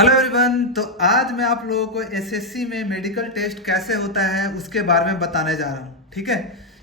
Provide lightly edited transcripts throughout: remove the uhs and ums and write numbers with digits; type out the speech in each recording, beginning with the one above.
Hello everyone. तो आज मैं आप लोगों को एसएससी में मेडिकल टेस्ट कैसे होता है उसके बारे में बताने जा रहा हूँ। ठीक है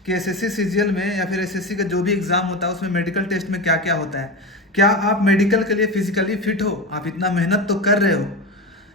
कि एसएससी सीजीएल में या फिर एसएससी का जो भी एग्ज़ाम होता है उसमें मेडिकल टेस्ट में क्या क्या होता है। क्या आप मेडिकल के लिए फिजिकली फिट हो? आप इतना मेहनत तो कर रहे हो,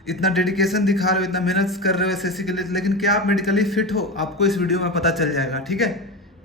इतना डेडिकेशन दिखा रहे हो, इतना मेहनत कर रहे हो एसएससी के लिए, लेकिन क्या आप मेडिकली फिट हो? आपको इस वीडियो में पता चल जाएगा। ठीक है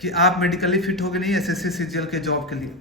कि आप मेडिकली फिट हो कि नहीं एसएससी सीजीएल के जॉब के लिए।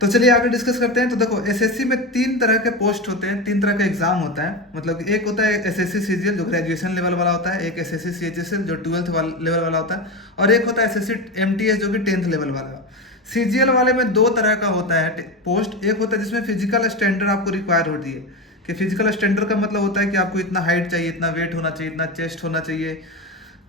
तो चलिए आगे डिस्कस करते हैं। तो देखो, एसएससी में तीन तरह के पोस्ट होते हैं, तीन तरह का एग्जाम होता है। मतलब एक होता है एसएससी सीजीएल जो ग्रेजुएशन लेवल वाला होता है, एक एसएससी सीएचएसएल जो 12th लेवल वाला होता है, और एक होता है एसएससी एमटीएस जो कि 10th लेवल वाला। सीजीएल वाले में दो तरह का होता है पोस्ट। एक होता है जिसमें फिजिकल स्टैंडर्ड आपको रिक्वायर होती है, कि फिजिकल स्टैंडर्ड का मतलब होता है कि आपको इतना हाइट चाहिए, इतना वेट होना चाहिए, इतना चेस्ट होना चाहिए।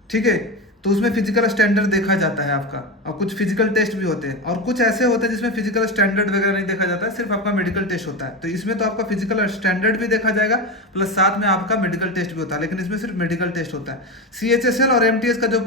ठीक है, तो उसमें फिजिकल स्टैंडर्ड देखा जाता है आपका, और कुछ फिजिकल टेस्ट भी होते हैं, और कुछ ऐसे होते हैं जिसमें फिजिकल स्टैंडर्ड वगैरह नहीं देखा जाता है, सिर्फ आपका मेडिकल टेस्ट होता है। तो इसमें तो आपका फिजिकल स्टैंडर्ड भी देखा जाएगा प्लस साथ में आपका मेडिकल टेस्ट भी होता है, लेकिन इसमें सिर्फ मेडिकल टेस्ट होता है। सीएचएसएल और एमटीएस का जो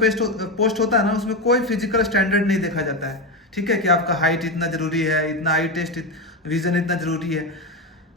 पोस्ट होता है ना, उसमें कोई फिजिकल स्टैंडर्ड नहीं देखा जाता है। ठीक है कि आपका हाइट इतना जरूरी है, इतना आई टेस्ट विजन इतना जरूरी है,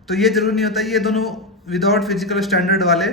तो ये जरूरी नहीं होता। ये दोनों विदाउट फिजिकल स्टैंडर्ड वाले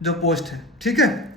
जो पोस्ट है। ठीक है,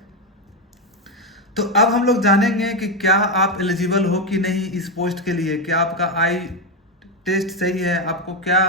तो अब हम लोग जानेंगे कि क्या आप एलिजिबल हो कि नहीं इस पोस्ट के लिए, क्या आपका आई टेस्ट सही है, आपको क्या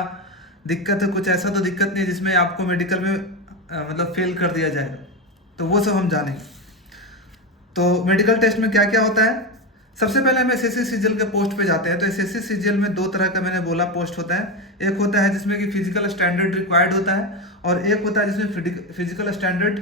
दिक्कत है। कुछ ऐसा तो दिक्कत नहीं है जिसमें आपको मेडिकल में मतलब फेल कर दिया जाएगा, तो वो सब हम जानेंगे। तो मेडिकल टेस्ट में क्या क्या होता है। सबसे पहले हम एसएससी सीजीएल के पोस्ट पे जाते हैं। तो एसएससी सीजीएल में दो तरह का मैंने बोला पोस्ट होता है। एक होता है जिसमें कि फिजिकल स्टैंडर्ड रिक्वायर्ड होता है, और एक होता है जिसमें फिजिकल स्टैंडर्ड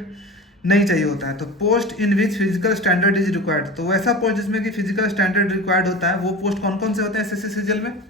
नहीं चाहिए होता है। तो post in which physical standard is required, तो वैसा पोस्ट जिसमें कि फिजिकल स्टैंडर्ड रिक्वायर्ड होता है, वो पोस्ट कौन कौन से होते हैं एसएससी सीजीएल में।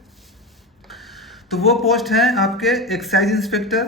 तो वो पोस्ट हैं आपके excise inspector,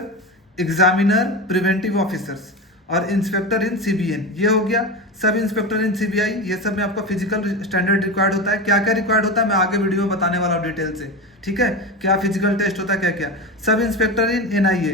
examiner, preventive officers और इंस्पेक्टर इन सीबीएन। ये हो गया। सब इंस्पेक्टर इन सीबीआई, ये सब में आपका फिजिकल स्टैंडर्ड रिक्वायर्ड होता है। क्या क्या रिक्वायर्ड होता है मैं आगे वीडियो में बताने वाला हूँ डिटेल से। ठीक है, क्या फिजिकल टेस्ट होता है क्या क्या। सब इंस्पेक्टर इन एनआईए,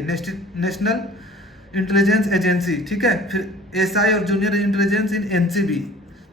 नेशनल इंटेलिजेंस एजेंसी। ठीक है, फिर एसआई और जूनियर इंटेलिजेंस इन एनसीबी।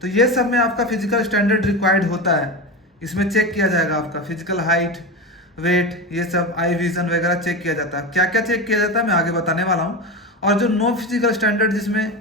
तो ये सब में आपका फिजिकल स्टैंडर्ड रिक्वायर्ड होता है। इसमें चेक किया जाएगा आपका फिजिकल हाइट, वेट, ये सब आई विजन वगैरह चेक किया जाता है। क्या क्या चेक किया जाता है मैं आगे बताने वाला हूँ। और जो नो फिजिकल स्टैंडर्ड, जिसमें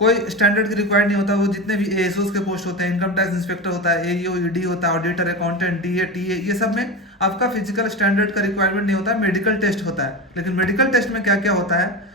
कोई स्टैंडर्ड की रिक्वायर्ड नहीं होता, वो जितने भी एएसओस के पोस्ट होते हैं, इनकम टैक्स इंस्पेक्टर होता है, एईओ, ईडी होता है, ऑडिटर, अकाउंटेंट, डीए, टीए, ये सब में आपका फिजिकल स्टैंडर्ड का रिक्वायरमेंट नहीं होता है, मेडिकल टेस्ट होता है। लेकिन मेडिकल टेस्ट में क्या क्या होता है,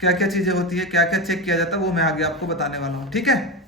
क्या क्या चीज़ें होती है, क्या क्या चेक किया जाता है, वो मैं आगे आपको बताने वाला हूँ। ठीक है,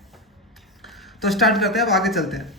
तो स्टार्ट करते हैं, अब आगे चलते हैं।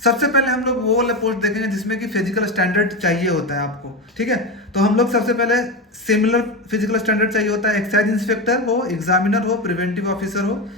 सबसे पहले हम लोग वो वाला पोस्ट देखेंगे जिसमें कि फिजिकल स्टैंडर्ड चाहिए होता है आपको। ठीक है, तो हम लोग सबसे पहले सिमिलर फिजिकल स्टैंडर्ड चाहिए होता है। एक्साइज इंस्पेक्टर हो, एग्जामिनर हो, प्रिवेंटिव ऑफिसर हो,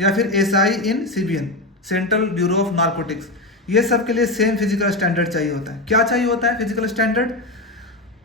या फिर SI in CBN, central bureau of narcotics, ये सब के लिए सेम फिजिकल स्टैंडर्ड चाहिए होता है। क्या चाहिए होता है फिजिकल स्टैंडर्ड।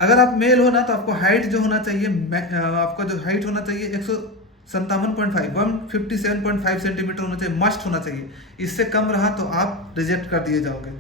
अगर आप मेल हो ना, तो आपको हाइट जो होना चाहिए, आपका जो हाइट होना चाहिए 157.5 सेंटीमीटर होना चाहिए, मस्ट होना चाहिए। इससे कम रहा तो आप रिजेक्ट कर दिए जाओगे।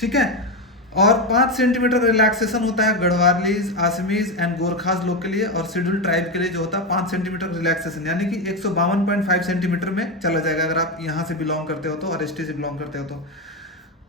ठीक है, और 5 सेंटीमीटर का रिलैक्सेशन होता है गढ़वालीज, आसमीज एंड गोरखाज लोग के लिए, और शेड्यूल ट्राइब के लिए जो होता है 5 सेंटीमीटर रिलैक्सेशन, यानी कि 152.5 सेंटीमीटर में चला जाएगा अगर आप यहाँ से बिलोंग करते हो तो, और एसटी से बिलोंग करते हो तो।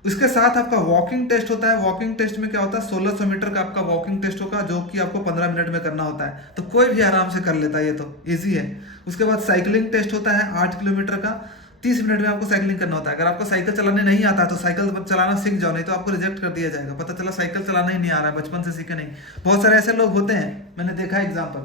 इसके साथ आपका वॉकिंग टेस्ट होता है। वॉकिंग टेस्ट में क्या होता है, 1600 मीटर का आपका वॉकिंग टेस्ट होगा, जो कि आपको 15 मिनट में करना होता है। तो कोई भी आराम से कर लेता है, ये तो इजी है। उसके बाद साइकिलिंग टेस्ट होता है 8 किलोमीटर का, 30 मिनट में आपको साइकिलिंग करना होता है। अगर आपको साइकिल चलाने नहीं आता तो साइकिल चलाना सीख जाओ, नहीं तो आपको रिजेक्ट कर दिया जाएगा। पता चला साइकिल चलाना ही नहीं आ रहा है, बचपन से सीखे नहीं। बहुत सारे ऐसे लोग होते हैं, मैंने देखा है एग्जाम्पल,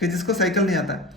कि जिसको साइकिल नहीं आता है।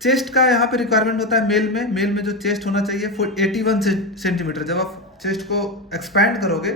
चेस्ट का यहाँ पे रिक्वायरमेंट होता है मेल में जो चेस्ट होना चाहिए 81 सेंटीमीटर। जब आप चेस्ट को एक्सपैंड करोगे,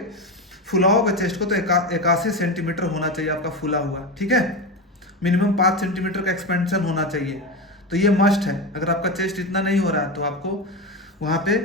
फुलाओगे चेस्ट को, तो 81 सेंटीमीटर होना चाहिए आपका फुला हुआ। ठीक है, मिनिमम 5 सेंटीमीटर का एक्सपेंशन होना चाहिए। तो ये मस्ट है। अगर आपका चेस्ट इतना नहीं हो रहा है तो आपको वहाँ पे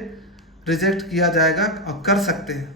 रिजेक्ट किया जाएगा, और कर सकते हैं।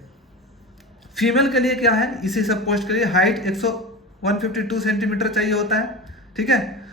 फीमेल के लिए क्या है, इसी सब पोस्ट के लिए हाइट 152 सेंटीमीटर चाहिए होता है। ठीक है,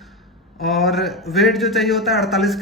और वेट जो चाहिए होता है 48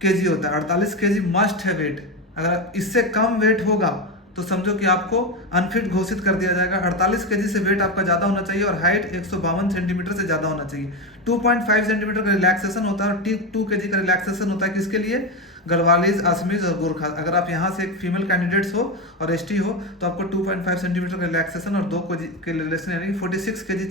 केजी होता है। 48 केजी मस्ट है वेट। अगर इससे कम वेट होगा तो समझो कि आपको अनफिट घोषित कर दिया जाएगा। 48 केजी से वेट आपका ज़्यादा होना चाहिए, और हाइट 152 सेंटीमीटर से ज़्यादा होना चाहिए। 2.5 सेंटीमीटर का रिलैक्सेशन होता है, और 2 केजी का रिलैक्सेशन होता है। किसके लिए, गढ़वालीज, असमीज और गोरखा। अगर आप यहाँ से एक फीमेल कैंडिडेट्स हो और एसटी हो तो आपको 2.5 सेंटीमीटर का रिलैक्सेशन और 2 के रिलेशन यानी कि 46 kg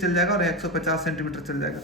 चल जाएगा और 150 सेंटीमीटर चल जाएगा।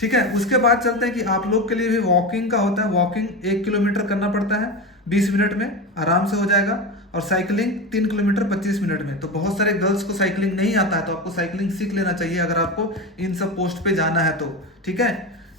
ठीक है, उसके बाद चलते हैं कि आप लोग के लिए भी वॉकिंग का होता है। वॉकिंग 1 किलोमीटर करना पड़ता है 20 मिनट में, आराम से हो जाएगा। और साइकिलिंग 3 किलोमीटर 25 मिनट में। तो बहुत सारे गर्ल्स को साइकिलिंग नहीं आता है, तो आपको साइकिलिंग सीख लेना चाहिए अगर आपको इन सब पोस्ट पे जाना है तो। ठीक है,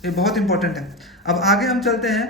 ये बहुत इंपॉर्टेंट है। अब आगे हम चलते हैं,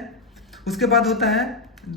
उसके बाद होता है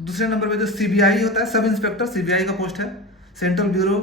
दूसरे नंबर पे जो सीबीआई होता है, सब इंस्पेक्टर। सीबीआई का पोस्ट है, सेंट्रल ब्यूरो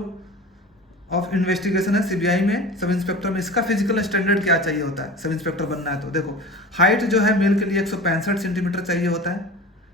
ऑफ इन्वेस्टिगेशन है सीबीआई में। सब इंस्पेक्टर में इसका फिजिकल स्टैंडर्ड क्या चाहिए होता है सब इंस्पेक्टर बनना है तो? देखो, हाइट जो है मेल के लिए 165 सेंटीमीटर चाहिए होता है।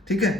ठीक है,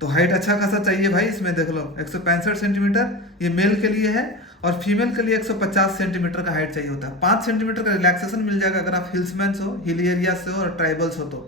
तो हाइट अच्छा खासा चाहिए भाई इसमें। देख लो 165 सेंटीमीटर ये मेल के लिए है, और फीमेल के लिए 150 सेंटीमीटर का हाइट चाहिए होता है। 5 सेंटीमीटर का रिलैक्सेशन मिल जाएगा अगर आप हिल्समैन हो, हिल एरिया से हो और ट्राइबल्स हो तो।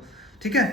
ठीक है,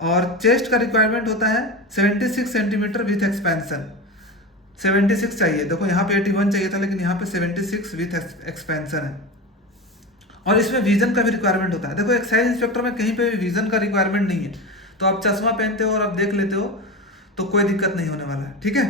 और चेस्ट का रिक्वायरमेंट होता है 76 सेंटीमीटर विथ एक्सपेंशन। 76 चाहिए। देखो यहाँ पे 81 चाहिए था, लेकिन यहाँ पे 76 विथ एक्सपेंशन है। और इसमें विजन का भी रिक्वायरमेंट होता है। देखो, एक्साइज इंस्पेक्टर में कहीं पे भी विजन का रिक्वायरमेंट नहीं है, तो आप चश्मा पहनते हो और आप देख लेते हो तो कोई दिक्कत नहीं होने वाला है। ठीक है,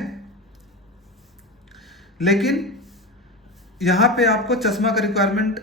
लेकिन यहाँ पे आपको चश्मा का रिक्वायरमेंट,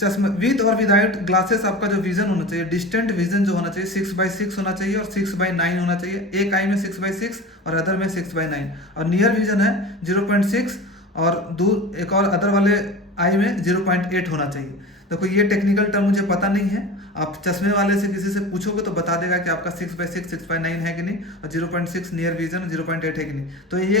चश्मा विद और विदाउट ग्लासेस, आपका जो विजन होना चाहिए, डिस्टेंट विजन जो होना चाहिए 6/6 होना चाहिए और 6/9 होना चाहिए। एक आई में 6/6 और अदर में 6/9, और नियर विजन है 0.6 और दूर एक और अदर वाले आई में 0.8 होना चाहिए। देखो, ये टेक्निकल टर्म मुझे पता नहीं है, आप चश्मे वाले से किसी से पूछोगे तो बता देगा कि आपका 6/6 6/9 है कि नहीं, और 0.6 नियर विजन 0.8 है कि नहीं। तो ये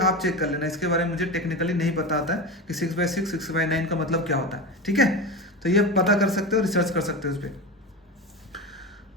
आप चेक कर लेना, इसके बारे में मुझे टेक्निकली नहीं पता आता है कि 6/6 6/9 का मतलब क्या होता है। ठीक है, तो ये पता कर सकते हो, रिसर्च कर सकते हो उस पर।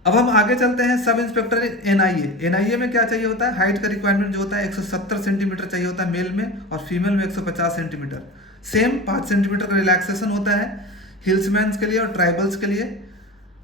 अब हम आगे चलते हैं, सब इंस्पेक्टर एनआईए। एनआईए में क्या चाहिए होता है? हाइट का रिक्वायरमेंट जो होता है 170 सेंटीमीटर चाहिए होता है मेल में, और फीमेल में 150 सेंटीमीटर। सेम 5 सेंटीमीटर का रिलैक्सेशन होता है हिल्समैन के लिए और ट्राइबल्स के लिए।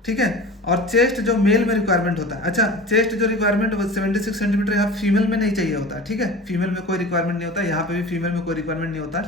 ठीक है, और चेस्ट जो मेल में रिक्वायरमेंट होता है, अच्छा चेस्ट जो रिक्वायरमेंट 76 सेंटीमीटर यहाँ फीमेल में नहीं चाहिए होता है। ठीक है, फीमेल में कोई रिक्वायरमेंट नहीं होता, यहाँ पे भी फीमेल में कोई रिक्वायरमेंट नहीं होता,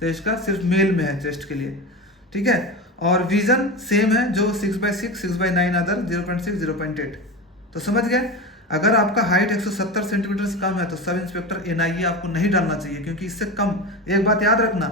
तो इसका सिर्फ मेल में है चेस्ट के लिए। ठीक है, और विजन सेम है जो 6/6 6/9 अदर 0.6 0.8। तो समझ गए, अगर आपका हाइट 170 सेंटीमीटर से कम है तो सब इंस्पेक्टर एनआईए आपको नहीं डालना चाहिए, क्योंकि इससे कम, एक बात याद रखना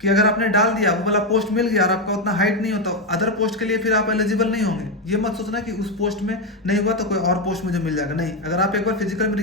कि अगर आपने डाल दिया, वो वाला पोस्ट मिल गया और आपका उतना हाइट नहीं होता, अदर पोस्ट के लिए फिर आप एलिजिबल नहीं होंगे। ये मत सोचना कि उस पोस्ट में नहीं हुआ तो कोई और पोस्ट मुझे मिल जाएगा, नहीं। अगर आप एक बार फिजिकल में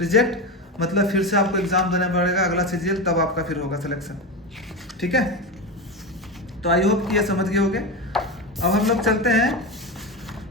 रिजेक्ट, मतलब फिर से आपको एग्जाम देना पड़ेगा अगला सीजीएल, तब आपका फिर होगा सिलेक्शन। ठीक है, तो आई होप कि ये समझ गए होगे। अब हम लोग चलते हैं,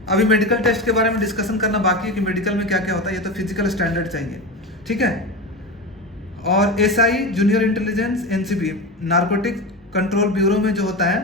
अभी मेडिकल टेस्ट के बारे में डिस्कशन करना बाकी है कि मेडिकल में क्या क्या होता है। ये तो फिजिकल स्टैंडर्ड चाहिए। ठीक है, और SI junior intelligence NCB narcotic control bureau में जो होता है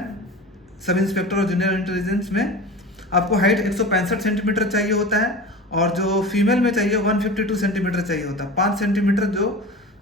सब इंस्पेक्टर और जूनियर इंटेलिजेंस में, आपको हाइट 165 सेंटीमीटर चाहिए होता है, और जो फीमेल में चाहिए 152 सेंटीमीटर चाहिए होता है। 5 सेंटीमीटर जो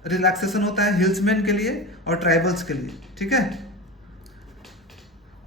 रिलैक्सेशन होता है हिल्समैन के लिए और ट्राइबल्स के लिए। ठीक है,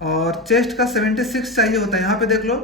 और चेस्ट का 76 चाहिए होता है। यहाँ पे देख लो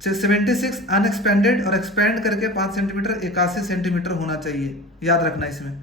76 अनएक्सपेंडेड और एक्सपेंड करके 5 सेंटीमीटर 81 सेंटीमीटर होना चाहिए, याद रखना इसमें।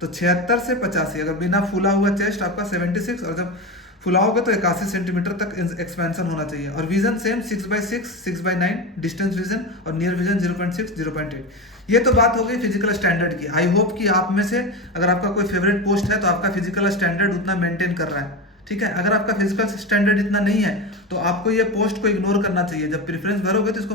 तो 76 से 85, अगर बिना फूला हुआ चेस्ट आपका 76, और जब फुलाओगे तो 81 सेंटीमीटर तक एक्सपेंशन होना चाहिए। और विजन सेम 6/6 6/9 डिस्टेंस विजन, और नियर विजन 0.6 0.8। ये तो बात हो गई फिजिकल स्टैंडर्ड की। आई होप कि आप में से अगर आपका कोई फेवरेट पोस्ट है तो आपका फिजिकल स्टैंडर्ड उतना मेंटेन कर रहा है। ठीक है, अगर आपका फिजिकल स्टैंडर्ड इतना नहीं है तो आपको ये पोस्ट को इग्नोर करना चाहिए। जब प्रेफरेंस भरोगे तो इसको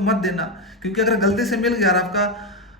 मत देना, क्योंकि अगर गलती से मिल गया और आपका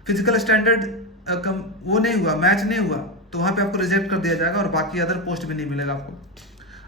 फिजिकल स्टैंडर्ड वो नहीं हुआ, मैच नहीं हुआ, तो वहाँ पे आपको रिजेक्ट कर दिया जाएगा और बाकी अदर पोस्ट भी नहीं मिलेगा आपको।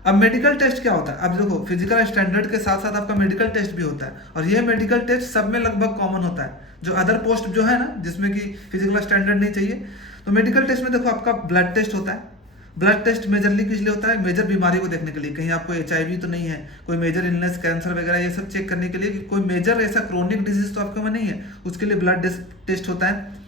अब मेडिकल टेस्ट क्या होता है? अब देखो, फिजिकल स्टैंडर्ड के साथ साथ आपका मेडिकल टेस्ट भी होता है, और ये मेडिकल टेस्ट सब में लगभग कॉमन होता है। जो अदर पोस्ट जो है ना, जिसमें कि फिजिकल स्टैंडर्ड नहीं चाहिए, तो मेडिकल टेस्ट में देखो आपका ब्लड टेस्ट होता है। ब्लड टेस्ट मेजरली किस लिए होता है? मेजर बीमारी को देखने के लिए, कहीं आपको HIV तो नहीं है, कोई मेजर इलनेस, कैंसर वगैरह, ये सब चेक करने के लिए कि कोई मेजर ऐसा क्रोनिक डिजीज तो आपके में नहीं है, उसके लिए ब्लड टेस्ट होता है।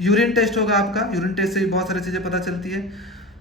यूरिन टेस्ट होगा आपका, यूरिन टेस्ट से भी बहुत सारी चीज़ें पता चलती है।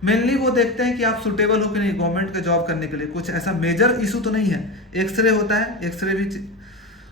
मेनली वो देखते हैं कि आप सुटेबल हो कि नहीं गवर्नमेंट का जॉब करने के लिए, कुछ ऐसा मेजर इशू तो नहीं है। एक्सरे होता है, एक्सरे भी,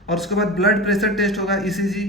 और उसके बाद ब्लड प्रेशर टेस्ट होगा, ECG,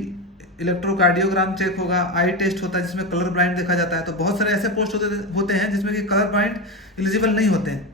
इलेक्ट्रोकार्डियोग्राम चेक होगा, आई टेस्ट होता है जिसमें कलर ब्लाइंड देखा जाता है। तो बहुत सारे ऐसे पोस्ट होते हैं जिसमें कि कलर ब्लाइंड एलिजिबल नहीं होते हैं।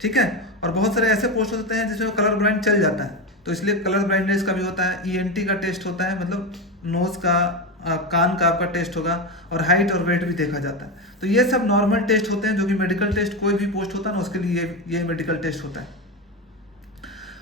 ठीक है, और बहुत सारे ऐसे पोस्ट होते हैं जिसमें कलर ब्लाइंड चल जाता है, तो इसलिए कलर ब्लाइंडनेस का भी होता है। ENT का टेस्ट होता है, मतलब नोज का, कान का आपका टेस्ट होगा, और हाइट और वेट भी देखा जाता है। तो ये सब नॉर्मल टेस्ट होते हैं, जो कि मेडिकल टेस्ट कोई भी पोस्ट होता है ना उसके लिए ये मेडिकल टेस्ट होता है।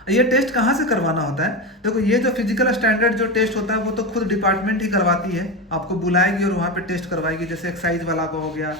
ये टेस्ट कहाँ से करवाना होता है? देखो, ये जो फिजिकल स्टैंडर्ड जो टेस्ट होता है वो तो खुद डिपार्टमेंट ही करवाती है, आपको बुलाएगी और वहाँ पे टेस्ट करवाएगी। जैसे एक्साइज वाला का हो गया,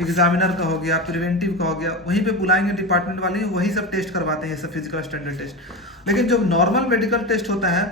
एग्जामिनर का हो गया, प्रिवेंटिव का हो गया, वहीं पे बुलाएंगे डिपार्टमेंट वाले, वही सब टेस्ट करवाते हैं, ये सब फिजिकल स्टैंडर्ड टेस्ट। लेकिन जो नॉर्मल मेडिकल टेस्ट होता है,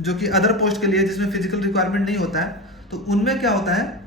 जो कि अदर पोस्ट के लिए जिसमें फिजिकल रिक्वायरमेंट नहीं होता है, तो उनमें क्या होता है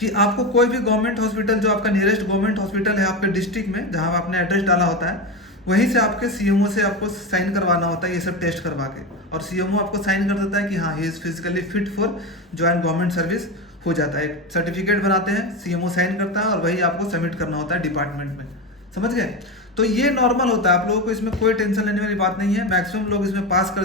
कि आपको कोई भी गवर्नमेंट हॉस्पिटल, जो आपका नियरेस्ट गवर्नमेंट हॉस्पिटल है आपके डिस्ट्रिक्ट में, जहां आपने एड्रेस डाला होता है, वहीं से आपके सीएमओ से आपको साइन करवाना होता है ये सब टेस्ट करवा के, और सीएमओ आपको साइन कर देता है कि हाँ he is physically fit for join government service, हो जाता है। एक सर्टिफिकेट बनाते हैं, सीएमओ साइन करता है, और वही आपको सबमिट करना होता है डिपार्टमेंट में। समझ गए? तो ये नॉर्मल होता है, आप लोगों को इसमें कोई टेंशन लेने वाली बात नहीं है। मैक्सिमम लोग इसमें पास कर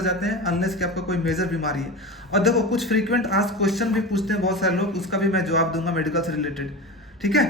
जाते हैं, अनलेस कि आपका कोई मेजर बीमारी है। और देखो, कुछ फ्रीक्वेंट आस्क्ड क्वेश्चन भी पूछते हैं बहुत सारे लोग, उसका भी मैं जवाब दूंगा मेडिकल से रिलेटेड, ठीक है।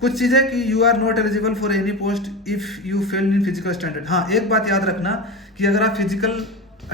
कुछ चीज़ें कि you are not eligible for any post if you fail in physical standard. हाँ, एक बात याद रखना कि अगर आप फिजिकल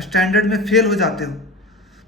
स्टैंडर्ड में फेल हो जाते हो,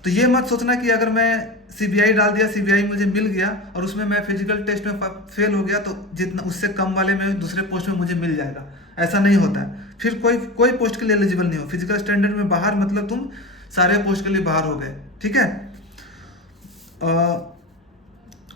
तो ये मत सोचना कि अगर मैं सीबीआई डाल दिया, सीबीआई मुझे मिल गया और उसमें मैं फिजिकल टेस्ट में फेल हो गया, तो जितना उससे कम वाले में दूसरे पोस्ट में मुझे मिल जाएगा। ऐसा नहीं होता है, फिर कोई पोस्ट के लिए एलिजिबल नहीं हो। फिजिकल स्टैंडर्ड में बाहर मतलब तुम सारे पोस्ट के लिए बाहर हो गए, ठीक है।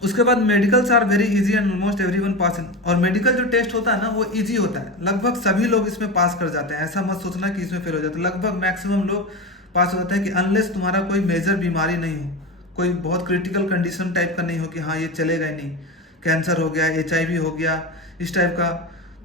उसके बाद medicals are very easy and almost everyone pass in. और मेडिकल जो टेस्ट होता है ना वो इजी होता है, लगभग सभी लोग इसमें पास कर जाते हैं। ऐसा मत सोचना कि इसमें फेल हो जाते हैं, लगभग मैक्सिमम लोग पास हो जाते हैं, कि अनलेस तुम्हारा कोई मेजर बीमारी नहीं हो, कोई बहुत क्रिटिकल कंडीशन टाइप का नहीं हो कि हाँ ये चलेगा ही नहीं, कैंसर हो गया, HIV हो गया, इस टाइप का,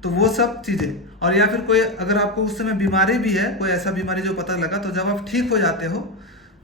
तो वो सब चीज़ें। और या फिर कोई अगर आपको उस समय बीमारी भी है, कोई ऐसा बीमारी जो पता लगा, तो जब आप ठीक हो जाते हो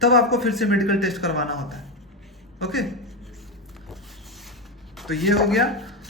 तब आपको फिर से मेडिकल टेस्ट करवाना होता है। ओके, तो ये हो गया।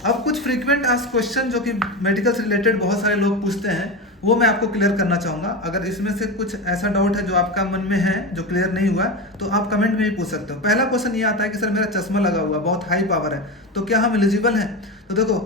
अब कुछ फ्रीक्वेंट आस्क्ड क्वेश्चन जो कि मेडिकल से रिलेटेड बहुत सारे लोग पूछते हैं, वो मैं आपको क्लियर करना चाहूँगा। अगर इसमें से कुछ ऐसा डाउट है जो आपका मन में है, जो क्लियर नहीं हुआ, तो आप कमेंट में भी पूछ सकते हो। पहला क्वेश्चन ये आता है कि सर मेरा चश्मा लगा हुआ, बहुत हाई पावर है, तो क्या हम एलिजिबल हैं? तो देखो,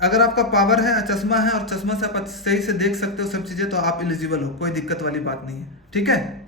अगर आपका पावर है, चश्मा है, और चश्मा से आप सही से देख सकते हो सब चीज़ें, तो आप एलिजिबल हो, कोई दिक्कत वाली बात नहीं है, ठीक है,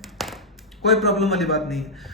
कोई प्रॉब्लम वाली बात नहीं है।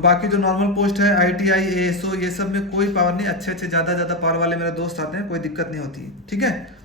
बाकी जो नॉर्मल पोस्ट है, ITI, ASO, ये सब में कोई पावर नहीं, अच्छे ज़्यादा पावर वाले मेरे दोस्त आते हैं, कोई दिक्कत नहीं होती है, ठीक है।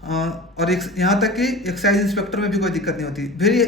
और यहाँ तक कि एक्साइज इंस्पेक्टर में भी कोई दिक्कत नहीं होती। वेरी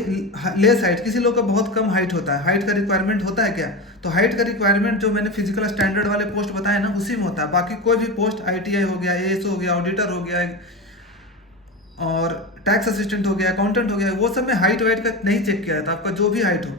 लेस हाइट, किसी लोग का बहुत कम हाइट होता है, हाइट का रिक्वायरमेंट होता है क्या? तो हाइट का रिक्वायरमेंट जो मैंने फिजिकल स्टैंडर्ड वाले पोस्ट बताए ना, उसी में होता है। बाकी कोई भी पोस्ट, ITI हो गया, ASO हो गया, ऑडिटर हो गया, और टैक्स असिस्टेंट हो गया, अकाउंटेंट हो गया, वो सब में हाइट वाइट का नहीं चेक किया जाता। आपका जो भी हाइट हो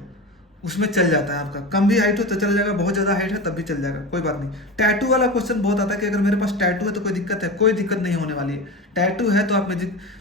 उसमें चल जाता है। आपका कम भी हाइट हो तो चल जाएगा, बहुत ज़्यादा हाइट है तब भी चल जाएगा, कोई बात नहीं। टैटू वाला क्वेश्चन बहुत आता है कि अगर मेरे पास टैटू है तो कोई दिक्कत है? कोई दिक्कत नहीं होने वाली है। टैटू है तो आप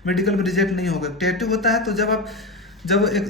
मेडिकल में रिजेक्ट नहीं होगा। टैटू होता है तो जब एक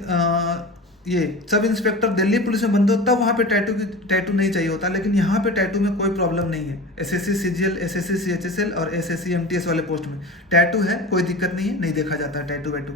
ये सब इंस्पेक्टर दिल्ली पुलिस में बंद हो, तब वहाँ पे टैटू नहीं चाहिए होता, लेकिन यहाँ पे टैटू में कोई प्रॉब्लम नहीं है। SSC CGL, SSC CHSL और SSC MTS वाले पोस्ट में टैटू है, कोई दिक्कत नहीं है, नहीं देखा जाता है टैटू वैटू,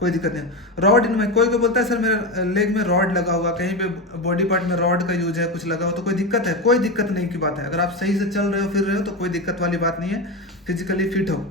कोई दिक्कत नहीं। रॉड इनमें कोई बोलता है सर मेरा लेग में रॉड लगा हुआ, कहीं पे बॉडी पार्ट में रॉड का यूज है, कुछ लगा हो तो कोई दिक्कत है? कोई दिक्कत नहीं की बात है। अगर आप सही से चल रहे हो, फिर रहे हो, तो कोई दिक्कत वाली बात नहीं है। फिजिकली फिट हो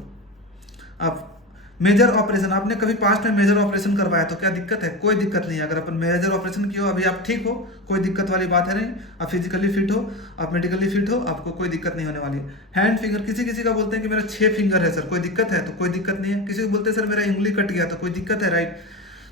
आप। मेजर ऑपरेशन, आपने कभी पास्ट में मेजर ऑपरेशन करवाया तो क्या दिक्कत है? कोई दिक्कत नहीं है। अगर अपन मेजर ऑपरेशन किया हो, अभी आप ठीक हो, कोई दिक्कत वाली बात है नहीं। आप फिजिकली फिट हो, आप मेडिकली फिट हो, आपको कोई दिक्कत नहीं होने वाली है। हैंड फिंगर, किसी का बोलते हैं कि मेरा 6 फिंगर है सर, कोई दिक्कत है? तो कोई दिक्कत नहीं है। किसी को बोलते हैं सर मेरा उंगली कट गया, तो कोई दिक्कत है? राइट।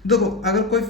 देखो, अगर कोई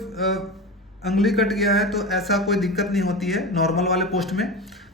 उंगली कट गया है तो ऐसा कोई दिक्कत नहीं होती है नॉर्मल वाले पोस्ट में।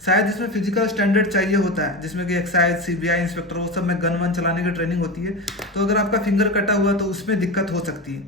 शायद जिसमें फिजिकल स्टैंडर्ड चाहिए होता है, जिसमें कि एक्साइज, CBI इंस्पेक्टर, वो सब में गन वन चलाने की ट्रेनिंग होती है, तो अगर आपका फिंगर कटा हुआ तो उसमें दिक्कत हो सकती है।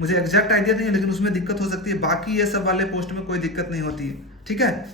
मुझे एग्जैक्ट आइडिया नहीं है, लेकिन उसमें दिक्कत हो सकती है। बाकी ये सब वाले पोस्ट में कोई दिक्कत नहीं होती है, ठीक है।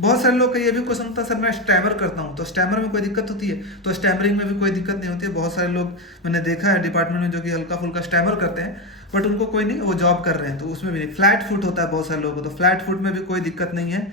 बहुत सारे लोग का ये भी क्वेश्चन होता है सर मैं स्टैमर करता हूँ, तो स्टैमर में कोई दिक्कत होती है? तो स्टैमरिंग में भी कोई दिक्कत नहीं होती है। बहुत सारे लोग मैंने देखा है डिपार्टमेंट में जो कि हल्का फुल्का स्टैमर करते हैं, बट उनको कोई नहीं, वो जॉब कर रहे हैं, तो उसमें भी नहीं। फ्लैट फुट होता है बहुत सारे लोगों को, तो फ्लैट फुट में भी कोई दिक्कत नहीं है,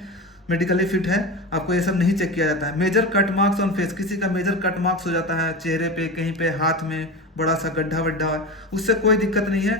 मेडिकली फिट है, आपको ये सब नहीं चेक किया जाता है। Major cut marks on face, किसी का मेजर कट मार्क्स हो जाता है चेहरे पे, कहीं पे हाथ में बड़ा सा गड्ढा वड्ढा, उससे कोई दिक्कत नहीं है,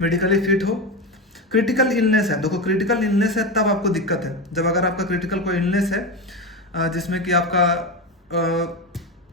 मेडिकली फिट हो। क्रिटिकल इलनेस है, देखो क्रिटिकल इलनेस है तब आपको दिक्कत है, जब अगर आपका क्रिटिकल कोई इलनेस है जिसमें कि आपका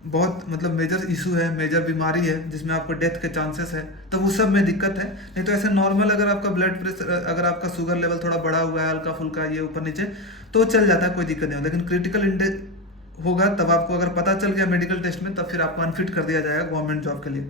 बहुत मतलब मेजर इशू है, मेजर बीमारी है जिसमें आपको डेथ के चांसेस है, तो वो सब में दिक्कत है। नहीं तो ऐसे नॉर्मल अगर आपका ब्लड प्रेशर, अगर आपका शुगर लेवल थोड़ा बढ़ा हुआ है, हल्का फुल्का ये ऊपर नीचे, तो चल जाता है, कोई दिक्कत नहीं होता। लेकिन क्रिटिकल इंडेक्स होगा तब आपको अगर पता चल गया मेडिकल टेस्ट में, तब फिर आपको अनफिट कर दिया जाएगा गवर्नमेंट जॉब के लिए।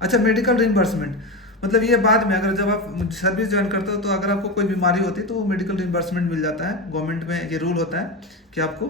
अच्छा, मेडिकल रिइंबर्समेंट मतलब ये बाद में, अगर जब आप सर्विस ज्वाइन करते हो तो अगर आपको कोई बीमारी होती है तो वो मेडिकल रिइंबर्समेंट मिल जाता है। गवर्नमेंट में ये रूल होता है कि आपको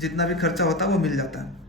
जितना भी खर्चा होता है वो मिल जाता है।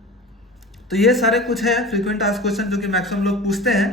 तो ये सारे कुछ है फ्रीक्वेंट आस्क्ड क्वेश्चन जो कि मैक्सिमम लोग पूछते हैं।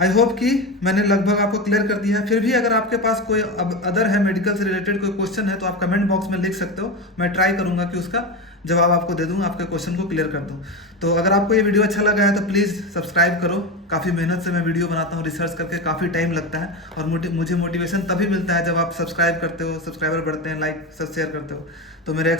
आई होप कि मैंने लगभग आपको क्लियर कर दिया है। फिर भी अगर आपके पास कोई अदर है मेडिकल से रिलेटेड कोई क्वेश्चन है तो आप कमेंट बॉक्स में लिख सकते हो, मैं ट्राई करूंगा कि उसका जवाब आपको दे दूं, आपके क्वेश्चन को क्लियर कर दूं। तो अगर आपको ये वीडियो अच्छा लगा है तो प्लीज़ सब्सक्राइब करो। काफ़ी मेहनत से मैं वीडियो बनाता हूँ, रिसर्च करके काफ़ी टाइम लगता है, और मुझे मोटिवेशन तभी मिलता है जब आप सब्सक्राइब करते हो, सब्सक्राइबर बढ़ते हैं, लाइक सब शेयर करते हो। तो मेरे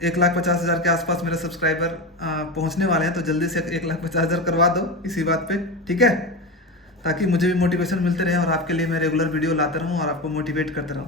1,50,000 के आसपास मेरे सब्सक्राइबर पहुंचने वाले हैं, तो जल्दी से 1,50,000 करवा दो इसी बात पे, ठीक है, ताकि मुझे भी मोटिवेशन मिलते रहे और आपके लिए मैं रेगुलर वीडियो लाता रहूं और आपको मोटिवेट करते रहूं।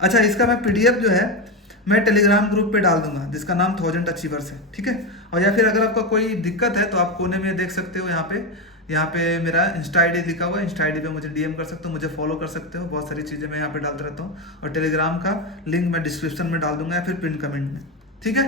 अच्छा, इसका मैं PDF जो है मैं टेलीग्राम ग्रुप पे डाल दूंगा जिसका नाम 1000 अचीवर्स है, ठीक है। और या फिर अगर आपका कोई दिक्कत है तो आप कोने में देख सकते हो, यहाँ पे मेरा इंस्टा ID लिखा हुआ है, इंस्टा ID पे मुझे DM कर सकते हो, मुझे फॉलो कर सकते हो। बहुत सारी चीज़ें मैं यहाँ पे डालता रहता हूँ, और टेलीग्राम का लिंक मैं डिस्क्रिप्शन में डाल दूंगा या फिर पिन कमेंट में, ठीक है।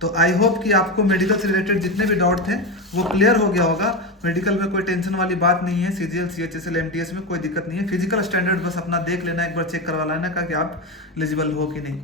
तो आई होप कि आपको मेडिकल से रिलेटेड जितने भी डाउट थे वो क्लियर हो गया होगा। मेडिकल में कोई टेंशन वाली बात नहीं है, CGL CHSL MTS में कोई दिक्कत नहीं है। फिजिकल स्टैंडर्ड बस अपना देख लेना, एक बार चेक करवा लेना का कि आप एलिजिबल हो कि नहीं।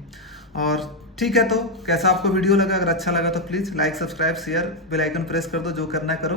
और ठीक है, तो कैसा आपको वीडियो लगा? अगर अच्छा लगा तो please like, subscribe, share, bell icon press कर दो, जो करना है करो,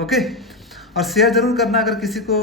ओके। और शेयर जरूर करना अगर किसी को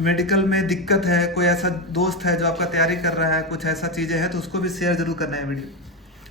मेडिकल में दिक्कत है, कोई ऐसा दोस्त है जो आपका तैयारी कर रहा है, कुछ ऐसा चीज़ें हैं तो उसको भी शेयर जरूर करना है वीडियो।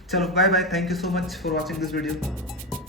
चलो bye bye, thank you so much for watching this video.